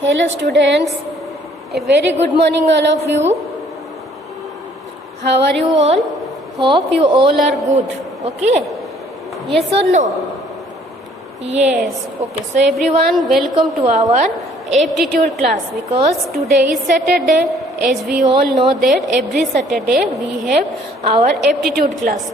Hello students, a very good morning all of you. How are you all? Hope you all are good. Okay? Yes or no? Yes. Okay. So everyone, welcome to our aptitude class because today is Saturday. As we all know that every Saturday we have our aptitude class.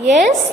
Yes?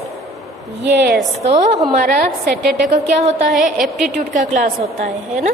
Yes तो हमारा Saturday को क्या होता है, aptitude का class होता है ना.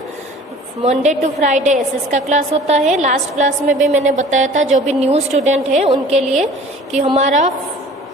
मंडे टू फ्राइडे एसएस का क्लास होता है. लास्ट क्लास में भी मैंने बताया था जो भी न्यू स्टूडेंट है उनके लिए कि हमारा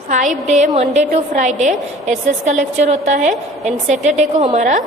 5 day Monday to Friday SS का लेक्चर होता है एंड सैटरडे को हमारा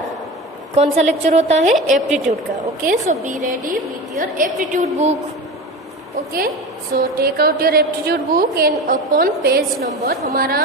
कौन सा लेक्चर होता है, एप्टीट्यूड का. Okay, so be ready with your aptitude book. Okay, so take out your aptitude book and upon page number हमारा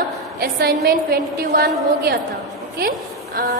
असाइनमेंट 21 हो गया था. Okay,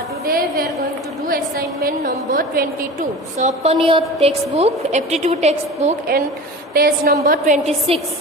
today we are going to do assignment number 22. So upon your text book, aptitude text book and page number 26.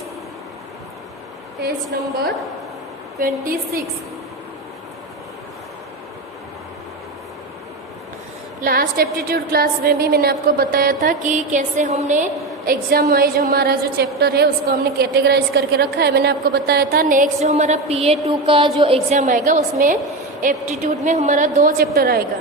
Page number 26. Last aptitude class में भी मैंने आपको बताया था कि कैसे हमने एग्जाम वाइज हमारा जो चैप्टर है उसको हमने कैटेगराइज करके रखा है. मैंने आपको बताया था नेक्स्ट जो हमारा PA2 का जो एग्जाम आएगा उसमें एप्टीट्यूड में हमारा 2 चैप्टर आएगा.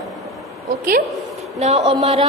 ओके, नाउ हमारा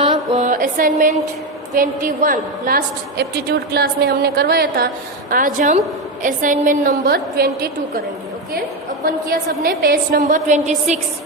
असाइनमेंट 21 लास्ट एप्टीट्यूड क्लास में हमने करवाया था. आज हम असाइनमेंट नंबर 22 करेंगे. ओके, ओपन किया सबने page number 26.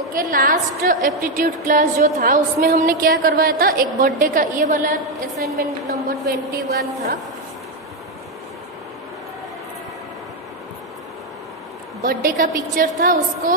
Okay, last aptitude class जो था उसमें हमने क्या करवाया था, एक बर्थडे का ये वाला असाइनमेंट नंबर 21 था. बर्थडे का पिक्चर था, उसको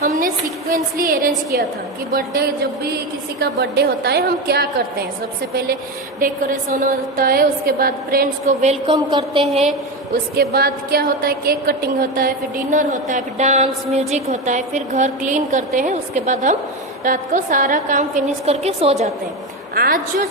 हमने सीक्वेंसली अरेंज किया था कि बर्थडे जब भी किसी का बर्थडे होता है हम क्या करते हैं. सबसे पहले डेकोरेशन होता है, उसके बाद फ्रेंड्स को वेलकम करते हैं, उसके बाद क्या होता है, केक कटिंग होता है, फिर डिनर होता है, फिर डांस म्यूजिक होता है, फिर घर क्लीन करते हैं, उसके बाद हम रात को सारा काम फिनिश करके सो जाते हैं. आज जो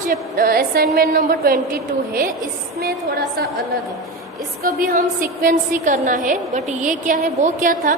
असाइनमेंट नंबर 22 है इसमें थोड़ा सा अलग है. इसको भी हम सीक्वेंस ही करना है, बट ये क्या है, वो क्या था,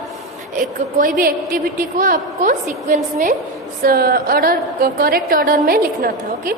एक कोई भी एक्टिविटी को आपको सीक्वेंस में ऑर्डर, करेक्ट ऑर्डर में लिखना था. ओके,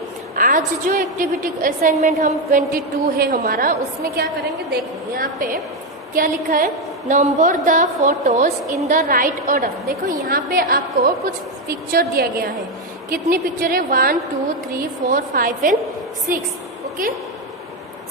आज जो एक्टिविटी असाइनमेंट हम 22 है हमारा, उसमें क्या करेंगे, देखो यहाँ पे क्या लिखा है, number the photos in the right order. देखो यहाँ पे आपको कुछ पिक्चर दिया गया है. कितनी पिक्चर है, 1 2 3 4 5 एंड 6. ओके,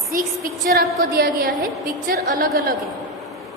6 पिक्चर आपको दिया गया है. पिक्चर अलग अलग है.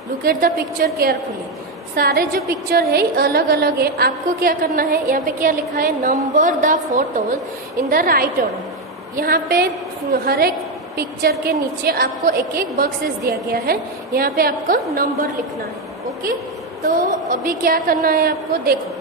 Look at the picture carefully. सारे जो पिक्चर है अलग अलग है. आपको क्या करना है, यहाँ पे क्या लिखा है, number the photos in the right order. यहाँ पे हर एक पिक्चर के नीचे आपको एक एक बॉक्सेस दिया गया है, यहाँ पे आपको नंबर लिखना है. ओके, तो अभी क्या करना है आपको, देखो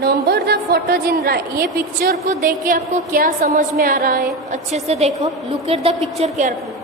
number the photos in right. ये पिक्चर को देख के आपको क्या समझ में आ रहा है, अच्छे से देखो. Look at the picture carefully.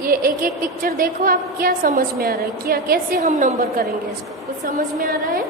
ये एक एक पिक्चर देखो, आप क्या समझ में आ रहा है, क्या कैसे हम नंबर करेंगे इसको, कुछ समझ में आ रहा है.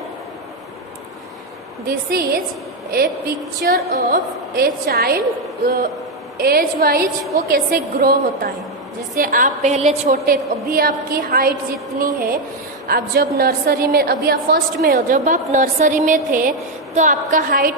This is a picture of a child age wise, वो कैसे ग्रो होता है. जैसे आप पहले छोटे, अभी आपकी हाइट जितनी है, आप जब नर्सरी में, अभी आप फर्स्ट में हो, जब आप नर्सरी में थे तो आपका हाइट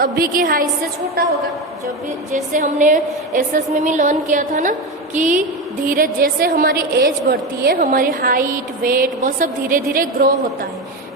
अभी की हाइट से छोटा होगा. जब भी, जैसे हमने एसएस में भी लर्न किया था ना कि धीरे जैसे हमारी एज बढ़ती है हमारी हाइट वेट वो सब धीरे धीरे ग्रो होता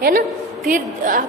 है ना. फिर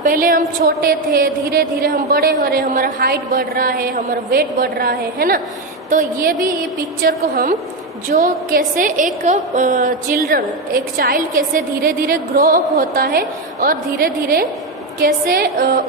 पहले हम छोटे थे, धीरे धीरे हम बड़े हो रहे हैं, हमारा हाइट बढ़ रहा है, हमारा वेट बढ़ रहा है ना. तो ये भी, ये पिक्चर को हम जो कैसे एक चिल्ड्रन, एक चाइल्ड कैसे धीरे धीरे ग्रो अप होता है और धीरे धीरे कैसे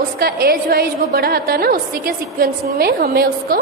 उसका एज वाइज वो बड़ा होता है ना, उसी के सीक्वेंस में हमें उसको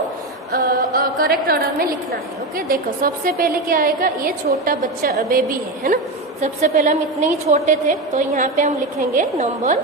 करेक्ट ऑर्डर में लिखना है. ओके, देखो सबसे पहले क्या आएगा, ये छोटा बच्चा बेबी है ना. सबसे पहले हम इतने ही छोटे थे तो यहाँ पे हम लिखेंगे नंबर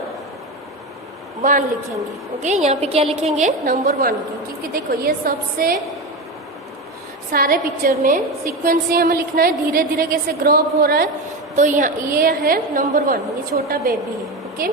1 लिखेंगे. ओके, यहाँ पे क्या लिखेंगे, नंबर 1 लिखेंगे, क्योंकि देखो ये सबसे सारे पिक्चर में सीक्वेंस ही हमें लिखना है, धीरे धीरे कैसे ग्रो अप हो रहा है. तो यहाँ ये है नंबर 1, ये छोटा बेबी है. ओके,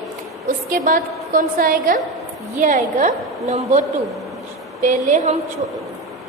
उसके बाद कौन सा आएगा, ये आएगा नंबर 2. पहले हम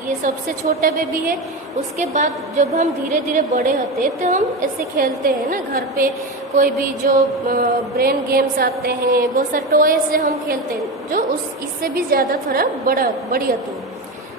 ये सबसे छोटा बेबी है। उसके बाद जब हम धीरे धीरे बड़े होते हैं तो हम ऐसे खेलते हैं ना, घर पे कोई भी जो ब्रेन गेम्स आते हैं, बहुत सारे टॉय से हम खेलते हैं जो इससे भी ज़्यादा थोड़ा बड़ी होती है।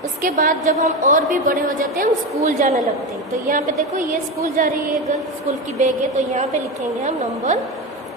उसके बाद जब हम और भी बड़े हो जाते हैं, हम स्कूल जाने लगते हैं। तो यहाँ पे देखो ये स्कूल जा रही है, गर्ल स्कूल की बैग है, तो यहाँ पे लिखेंगे हम नंबर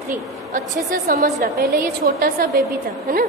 3। अच्छे से समझना, पहले ये छोटा सा बेबी था, है ना।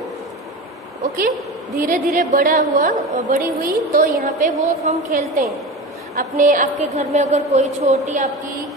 ओके, धीरे धीरे बड़ी हुई तो यहाँ पे वो हम खेलते हैं। आपके घर में अगर कोई छोटी आपकी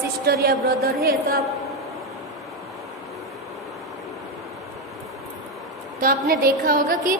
सिस्टर या ब्रदर है तो आपने देखा होगा कि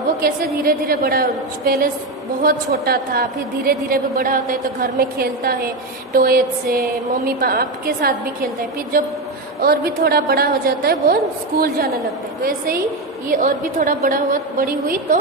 वो कैसे धीरे धीरे बड़ा, पहले बहुत छोटा था, फिर धीरे धीरे वो बड़ा होता है तो घर में खेलता है टॉय से, मम्मी पापा के साथ भी खेलता है। फिर जब और भी थोड़ा बड़ा हो जाता है वो स्कूल जाने लगता है। तो ऐसे ही ये और भी थोड़ा बड़ी हुई तो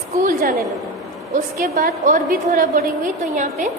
स्कूल जाने लगा। उसके बाद और भी थोड़ा बड़ी हुई तो यहाँ पे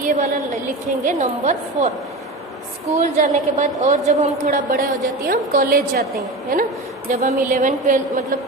ये वाला लिखेंगे नंबर 4। स्कूल जाने के बाद और जब हम थोड़ा बड़े हो जाते हैं हम कॉलेज जाते हैं, है ना। जब हम 11 12 मतलब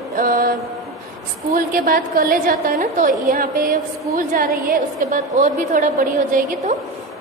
स्कूल के बाद कॉलेज आता है ना, तो यहाँ पे स्कूल जा रही है, उसके बाद और भी थोड़ा बड़ी हो जाएगी तो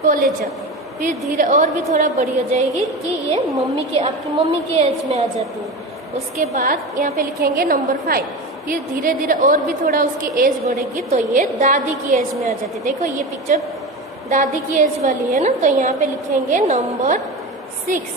कॉलेज जाते हैं। फिर धीरे और भी थोड़ा बड़ी हो जाएगी कि ये आपकी मम्मी की एज में आ जाती है। उसके बाद यहाँ पे लिखेंगे नंबर 5। फिर धीरे धीरे और भी थोड़ा उसकी एज बढ़ेगी तो ये दादी की एज में आ जाती है। देखो ये पिक्चर दादी की एज वाली है ना, तो यहाँ पे लिखेंगे नंबर 6।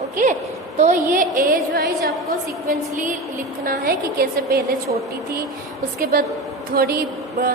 ओके, तो ये एज वाइज आपको सीक्वेंसली लिखना है कि कैसे पहले छोटी थी, उसके बाद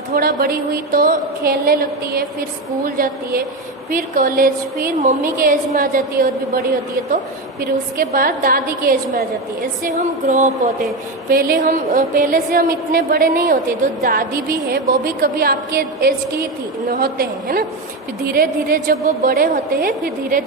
थोड़ा बड़ी हुई तो खेलने लगती है, फिर स्कूल जाती है, फिर कॉलेज, फिर मम्मी के एज में आ जाती है और भी बड़ी होती है तो फिर उसके बाद दादी के एज में आ जाती है। ऐसे हम ग्रो अप होते हैं। पहले से हम इतने बड़े नहीं होते। तो दादी भी है वो भी कभी आपके एज की ही होते हैं, है ना। फिर धीरे धीरे जब वो बड़े होते हैं फिर धीरे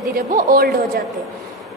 धीरे वो ओल्ड हो जाते हैं।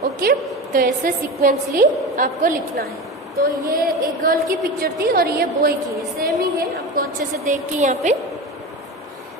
ओके, तो ऐसे सीक्वेंसली आपको लिखना है। तो ये एक गर्ल की पिक्चर थी और ये बॉय की है, सेम ही है, आपको अच्छे से देख के यहाँ पे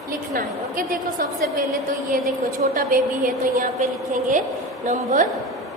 लिखना है। ओके, देखो सबसे पहले तो ये देखो छोटा बेबी है तो यहाँ पे लिखेंगे नंबर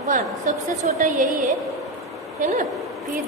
1, सबसे छोटा यही है ना। फिर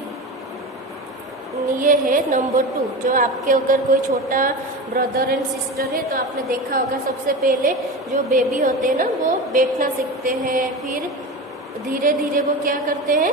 ये है नंबर 2, जो आपके अगर कोई छोटा ब्रदर एंड सिस्टर है तो आपने देखा होगा सबसे पहले जो बेबी होते हैं ना वो बैठना सीखते हैं, फिर धीरे धीरे वो क्या करते हैं,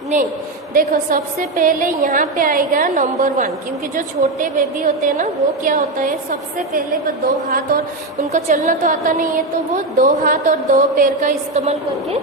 नहीं देखो सबसे पहले यहाँ पे आएगा नंबर 1, क्योंकि जो छोटे बेबी होते हैं ना वो क्या होता है सबसे पहले वो 2 हाथ, और उनको चलना तो आता नहीं है तो वो 2 हाथ और 2 पैर का इस्तेमाल करके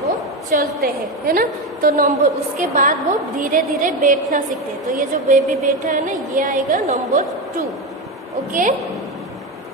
वो चलते हैं, है ना। तो उसके बाद वो धीरे धीरे बैठना सीखते हैं। तो ये जो बेबी बैठा है ना ये आएगा नंबर 2। ओके,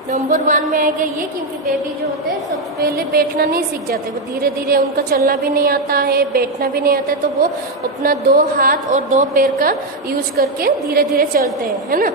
नंबर 1 में आएगा ये, क्योंकि बेबी जो होते हैं सबसे पहले बैठना नहीं सीख जाते, वो धीरे धीरे उनका चलना भी नहीं आता है, बैठना भी नहीं आता है, तो वो अपना 2 हाथ और 2 पैर का यूज करके धीरे धीरे चलते हैं, है ना।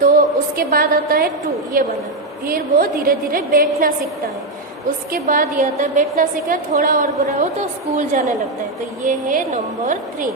तो उसके बाद आता है 2 ये वाला, फिर वो धीरे धीरे बैठना सीखता है। उसके बाद ये आता है बैठना सीखा, थोड़ा और बड़ा हो तो स्कूल जाने लगता है, तो ये है नंबर 3,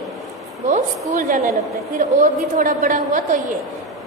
वो स्कूल जाने लगता है। फिर और भी थोड़ा बड़ा हुआ तो ये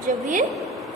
जब ये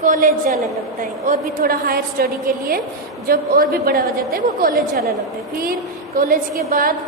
कॉलेज जाने लगता है, और भी थोड़ा हायर स्टडी के लिए जब और भी बड़ा हो जाता है वो कॉलेज जाने लगता है। फिर कॉलेज के बाद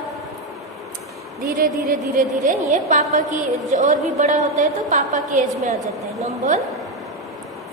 धीरे धीरे ये पापा की और भी बड़ा होता है तो पापा की एज में आ जाता है, नंबर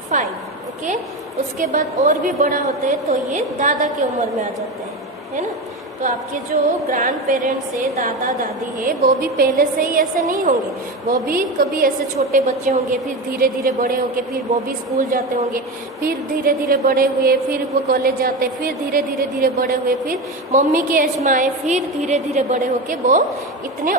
5। ओके, उसके बाद और भी बड़ा होता है तो ये दादा की उम्र में आ जाता है ना। तो आपके जो ग्रैंड पेरेंट्स है, दादा दादी है, वो भी पहले से ही ऐसे नहीं होंगे, वो भी कभी ऐसे छोटे बच्चे होंगे, फिर धीरे धीरे बड़े होंगे, फिर वो भी स्कूल जाते होंगे, फिर धीरे धीरे बड़े हुए, फिर वो कॉलेज जाते, फिर धीरे धीरे बड़े हुए, फिर मम्मी के एज में आए, फिर धीरे धीरे बड़े होके वो इतने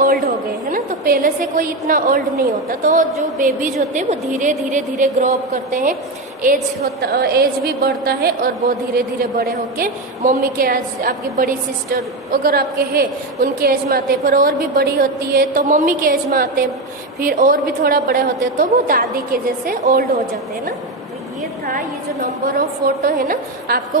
ओल्ड हो गए, है ना। तो पहले से कोई इतना ओल्ड नहीं होता। तो जो बेबीज होते हैं वो धीरे धीरे ग्रो अप करते हैं, एज भी बढ़ता है और वो धीरे धीरे बड़े होके मम्मी के एज, आपकी बड़ी सिस्टर अगर आपके है उनके एज में आते हैं, पर और भी बड़ी होती है तो मम्मी के एज में आते हैं, फिर और भी थोड़ा बड़े होते हैं तो वो दादी के जैसे ओल्ड हो जाते हैं ना। तो ये था ये जो नंबर ऑफ फोटो है ना, आपको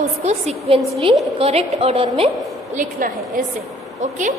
उसको सीक्वेंसली करेक्ट ऑर्डर में लिखना है ऐसे। ओके,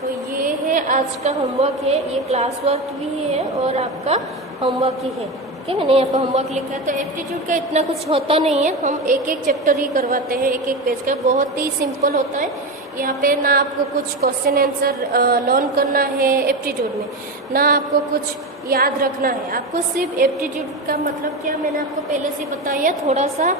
तो ये है आज का होमवर्क है, ये क्लास वर्क भी है और आपका होमवर्क ही है। ठीक है, मैंने यहाँ पर होमवर्क लिखा है। तो एप्टीट्यूड का इतना कुछ होता नहीं है, हम एक एक चैप्टर ही करवाते हैं, एक एक पेज का, बहुत ही सिंपल होता है। यहाँ पे ना आपको कुछ क्वेश्चन आंसर लर्न करना है एप्टीट्यूड में, ना आपको कुछ याद रखना है। आपको सिर्फ एप्टीट्यूड का मतलब क्या मैंने आपको पहले से बताया, थोड़ा सा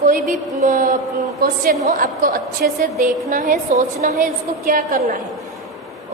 कोई भी क्वेश्चन हो आपको अच्छे से देखना है, सोचना है उसको क्या करना है,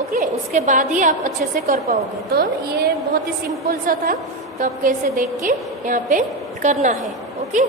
ओके उसके बाद ही आप अच्छे से कर पाओगे। तो ये बहुत ही सिंपल सा था, तो आपको ऐसे देख के यहाँ पे करना है। ओके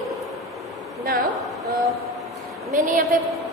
नाउ मैंने यहाँ पे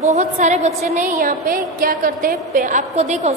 बहुत सारे बच्चे ने यहाँ पे क्या करते हैं, आपको देखो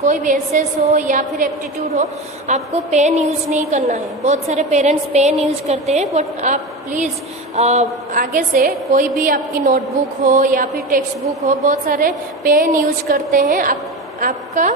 कोई भी एसएस हो या फिर एप्टीट्यूड हो, आपको पेन यूज नहीं करना है। बहुत सारे पेरेंट्स पेन यूज करते हैं, बट आप प्लीज आगे से कोई भी आपकी नोटबुक हो या फिर टेक्स्ट बुक हो, बहुत सारे पेन यूज करते हैं। आपका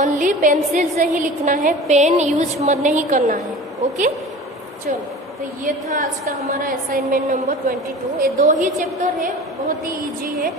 ओनली पेंसिल से ही लिखना है, पेन यूज मत नहीं करना है। ओके चलो, तो ये था आज का हमारा असाइनमेंट नंबर 22। ये 2 ही चैप्टर है, बहुत ही इजी है,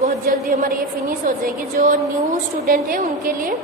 बहुत जल्दी हमारी ये फिनिश हो जाएगी। जो न्यू स्टूडेंट है उनके लिए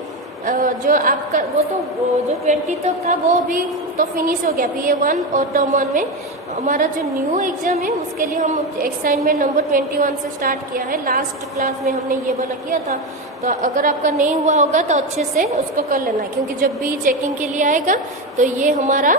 जो आपका वो तो जो 20 तक था वो भी तो फिनिश हो गया PA1 और टर्म 1 में। हमारा जो न्यू एग्जाम है उसके लिए हम असाइनमेंट नंबर 21 से स्टार्ट किया है। लास्ट क्लास में हमने ये वाला किया था, तो अगर आपका नहीं हुआ होगा तो अच्छे से उसको कर लेना है, क्योंकि जब भी चेकिंग के लिए आएगा तो ये हमारा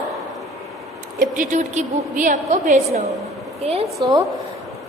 एप्टीट्यूड की बुक भी आपको भेजना होगा। ओके सो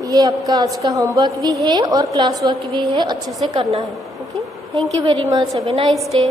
ये आपका आज का होमवर्क भी है और क्लास वर्क भी है, अच्छे से करना है। Okay thank you very much, have a nice day.